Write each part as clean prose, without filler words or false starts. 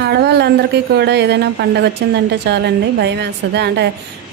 ఆడవాళ్ళందరికీ కూడా ఏదైనా పండగ వచ్చిందంటే చాలండి భయం వేస్తుంది. అంటే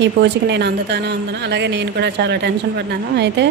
ఈ పూజకి నేను అందుతానో అందనో, అలాగే నేను కూడా చాలా టెన్షన్ పడ్డాను. అయితే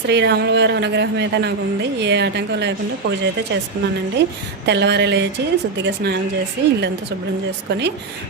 శ్రీరాముల వారి అనుగ్రహం అయితే నాకు ఉంది. ఏ ఆటంకం లేకుండా పూజ అయితే చేసుకున్నానండి. తెల్లవారి లేచి శుద్ధిగా స్నానం చేసి ఇల్లంతా శుభ్రం చేసుకొని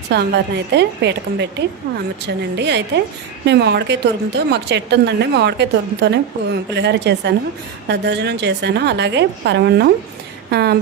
స్వామివారిని అయితే పీఠకం పెట్టి అమర్చానండి. అయితే మేము మామిడికాయ తురుముతో, మాకు చెట్టు ఉందండి, మామిడికాయ తురుముతోనే పులిహోర చేశాను, దద్దోజనం చేశాను, అలాగే పరమన్నం,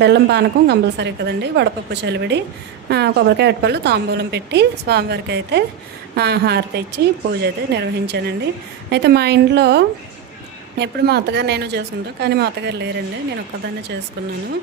బెల్లం పానకం కంపల్సరీ కదండి, వడపప్పు చలివిడి, కొబ్బరికాయ అరటిపళ్ళు తాంబూలం పెట్టి స్వామివారికి అయితే హారతి ఇచ్చి పూజ అయితే నిర్వహించానండి. అయితే మా ఇంట్లో ఎప్పుడు మా అత్తగారు నేను చేసుకుంటాం, కానీ మా అత్తగారు లేరండి, నేను ఒక్కదాన్నే చేసుకున్నాను.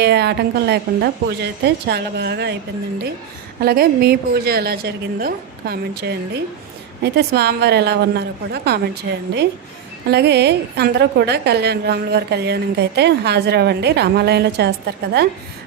ఏ ఆటంకం లేకుండా పూజ అయితే చాలా బాగా అయిపోయిందండి. అలాగే మీ పూజ ఎలా జరిగిందో కామెంట్ చేయండి. అయితే స్వామివారు ఎలా ఉన్నారో కూడా కామెంట్ చేయండి. అలాగే అందరూ కూడా రాముల వారి కళ్యాణంకి అయితే హాజరవ్వండి. రామాలయంలో చేస్తారు కదా,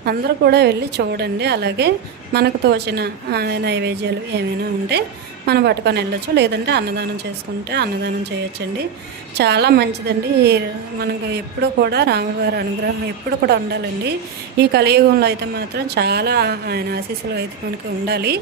అందరూ కూడా వెళ్ళి చూడండి. అలాగే మనకు తోచిన నైవేద్యాలు ఏమైనా ఉంటే మనం పట్టుకొని వెళ్ళొచ్చు, లేదంటే అన్నదానం చేసుకుంటే అన్నదానం చేయొచ్చండి. చాలా మంచిదండి. మనకు ఎప్పుడు కూడా రాముల వారి అనుగ్రహం ఎప్పుడు కూడా ఉండాలండి. ఈ కలియుగంలో అయితే మాత్రం చాలా ఆయన ఆశీస్సులు అయితే మనకి ఉండాలి.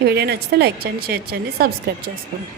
ఈ వీడియో నచ్చితే లైక్ చేయండి, షేర్ చేయండి, సబ్స్క్రైబ్ చేసుకోండి.